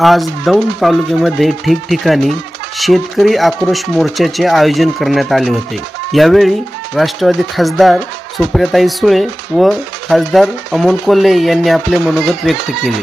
आज दौंड तालुक्यामध्ये ठिकठिकाणी शेतकरी आक्रोश मोर्चाचे आयोजन करण्यात आले होते। यावेळी राष्ट्रवादी खासदार सुप्रियाताई सुळे व खासदार अमोल कोल्हे यांनी आपले मनोगत व्यक्त केले।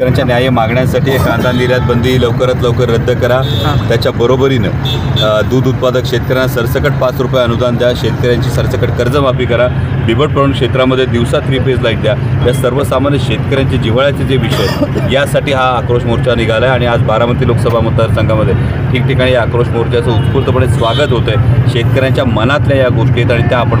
शेतकऱ्यांच्या न्याय मागण्यासाठी कांदा निर्यात बंदी लवकरात लवकर रद्द करा। त्याच्या बरोबरीनं दूध उत्पादक शेतकऱ्यांना सरसकट 5 रुपये अनुदान द्या। शेतकऱ्यांची सरसकट कर्जमाफी करा। बिबट पडून क्षेत्रामध्ये दिवसा 3 फेज लाईट द्या। या सर्वसामान्य शेतकऱ्यांचे जिव्हाळ्याचे जे विषय यासाठी हा आक्रोश मोर्चा निघाला आहे आणि आज बारामती लोकसभा मतदारसंघामध्ये ठिकठिकाणी या आक्रोश मोर्चाचं उत्स्फूर्तपणे स्वागत होत आहे। शेतकऱ्यांच्या मनातल्या या गोष्टी आहेत आणि त्या आपण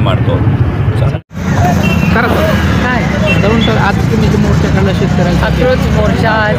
मांडतो। आज तुम्ही मोर्चा काढला शेतकऱ्यांचा आक्रोश मोर्चा आज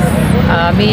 आम्ही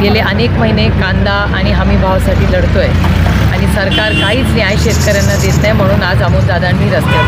गेले अनेक महिने कांदा आणि हमी भावासाठी लढतोय आणि सरकार काहीच न्याय शेतकऱ्यांना देत नाही, म्हणून आज अमोलदादांनी रस्त्यावर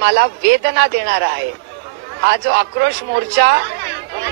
मला वेदना देणार आहे। हा जो आक्रोश मोर्चा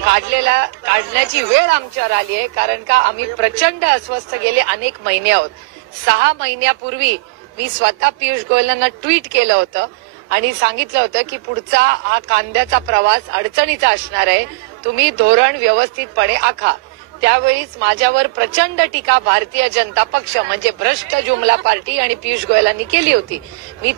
काढण्याची वेळ आमच्यावर आली आहे, कारण का आम्ही प्रचंड अस्वस्थ गेले अनेक महिने आहोत। 6 महिन्यापूर्वी मी स्वतः पियुष गोयलांना ट्विट केलं होतं आणि सांगितलं होतं की पुढचा हा कांद्याचा प्रवास अडचणीचा असणार आहे, तुम्ही धोरण व्यवस्थितपणे आखा। त्यावेळीच माझ्यावर प्रचंड टीका भारतीय जनता पक्ष म्हणजे भ्रष्ट जुमला पार्टी आणि पियुष गोयलांनी केली होती। मी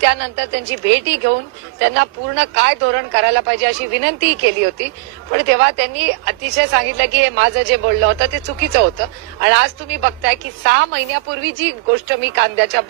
त्यानंतर त्यांची भेटी घेऊन त्यांना पूर्ण काय धोरण करायला पाहिजे अशी विनंतीही केली होती, पण तेव्हा त्यांनी अतिशय सांगितलं की हे माझं जे बोललं होतं ते चुकीचं होतं। आणि आज तुम्ही बघताय की 6 महिन्यापूर्वी जी गोष्ट मी कांद्याच्या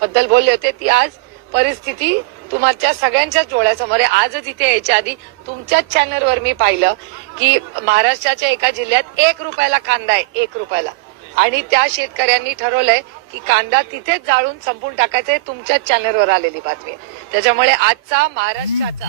बद्दल बोलले होते ती आज परिस्थिती तुमच्या सगळ्यांच्याच डोळ्यासमोर आहे। आजच इथे यायच्या आधी तुमच्याच चॅनलवर मी पाहिलं की महाराष्ट्राच्या एका जिल्ह्यात 1 रुपयाला कांदा आहे, 1 रुपयाला, आणि त्या शेतकऱ्यांनी ठरवलंय की कांदा तिथेच जाळून संपून टाकायचं। हे तुमच्याच चॅनलवर आलेली बातमी आहे। त्याच्यामुळे आजचा महाराष्ट्राचा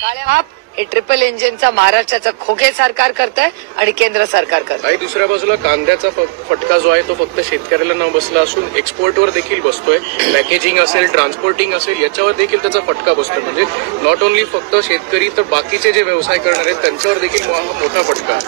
काळ्या हे ट्रिपल इंजिनचा महाराष्ट्राचं खोके सरकार करतंय आणि केंद्र सरकार करतंय। दुसऱ्या बाजूला कांद्याचा फटका जो आहे तो फक्त शेतकऱ्याला न बसला असून एक्सपोर्टवर देखील बसतोय। पॅकेजिंग असेल, ट्रान्सपोर्टिंग असेल, याच्यावर देखील त्याचा फटका बसतोय। म्हणजे नॉट ओनली फक्त शेतकरी तर बाकीचे जे व्यवसाय करणार आहेत त्यांच्यावर देखील मोठा फटका।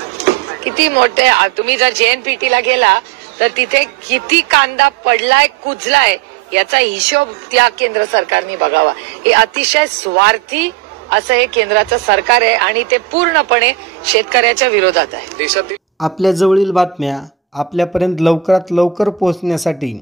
किती मोठे तुम्ही जर JNPT गेला तर तिथे किती कांदा पडलाय, कुजलाय याचा हिशोब त्या केंद्र सरकारने बघावा। हे अतिशय स्वार्थी असं हे केंद्राचं सरकार आहे आणि ते पूर्णपणे शेतकऱ्याच्या विरोधात आहे। देशातील आपल्या जवळील बातम्या आपल्यापर्यंत लवकरात लवकर पोहोचण्यासाठी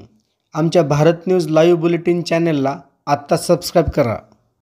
आमच्या भारत न्यूज लाईव्ह बुलेटिन चॅनलला आत्ता सबस्क्राईब करा।